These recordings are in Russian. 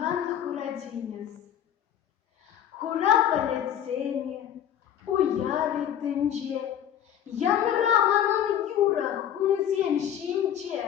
Хумган хурадинес. Хура полецене, уяри тынже, янра манын юра хунзен шинче.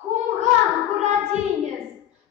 Хумган хурадинес,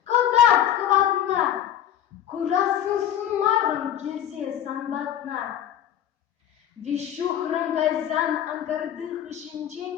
кадарт хватна, курасын суммарын келсе санбатна. Вещухрын газан ангардых ишинчен,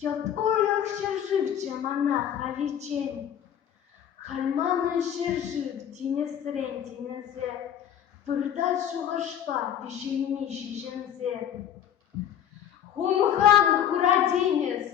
тет урах шерживче мана халичен. Хальманын шержив тинесрен тинезе, пырдат шуғашпа пешенме шижензе. Хумхан хурадинес,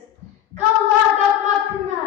каллада макна,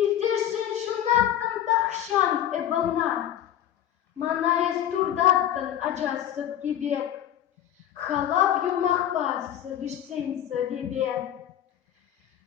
илтешін шунаттын тахшан эбална. Манаес турдаттын ажасып кебек, халап юмахпасы вишсенса вебе.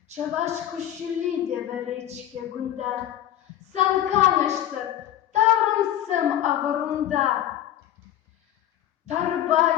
Чаваш кущулиде варечке гунда, санканыштыр тарынсым авырунда. Тарбай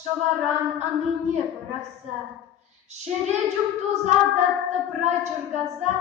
шаваран аныне пыраса, шередюк тузадатты прачыргаза,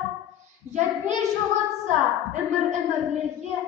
ятне жоғатса әмір-әмірлеге,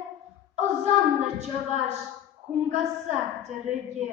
озанна чаваш хумгаса тереге.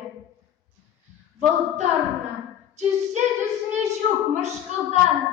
Волтарна, түссе-түсме жүк мышқылдан,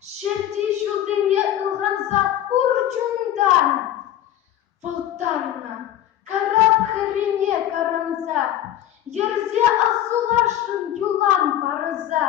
шерти жүдіне ылғанса урчундан. Волтарна, карап хірене каранза, ерзе асулашын юлан парыза.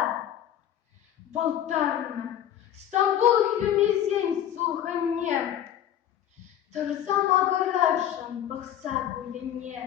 Волтарна, Стамбул хүмезен сулхымне, тұрзам ағырашын бұқса көлене.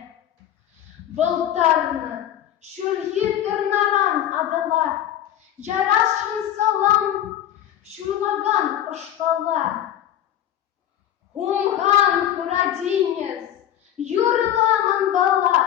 Волтарна, шөлге пернаран адала, ярашын салам, шурлаган ұшпала. Хумган хурадинес, юрламан бала,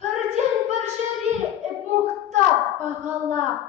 пірден бір жере мұқтап бағалап.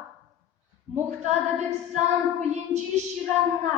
Мұқтады деп сан көйенче ширанна,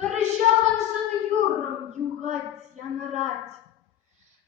піржағынсын юрым юғат янырат.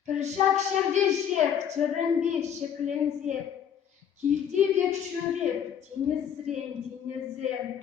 Піржак шердешек чырынбе шеклензе, килте бек шөреп тенесрен тенезем.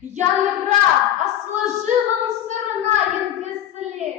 Янра аслы жылын сырына енгесіле,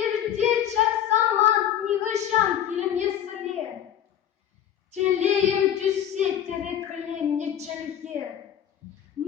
ирде чаксаман нивышан келмесіле. Телейім түссе тереклен нечелге,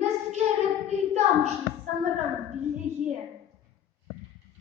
мәскеріп идамшын саныран білеге.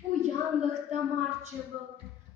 Уянлық тамар чебыл,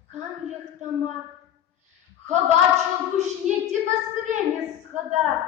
канлық тамар, хавачыл гушне тибасренес хадар.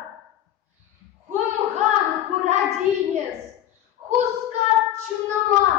Хумган хурадинес, хускат чунама,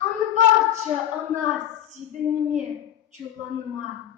анбарча ана сиденме чуланма.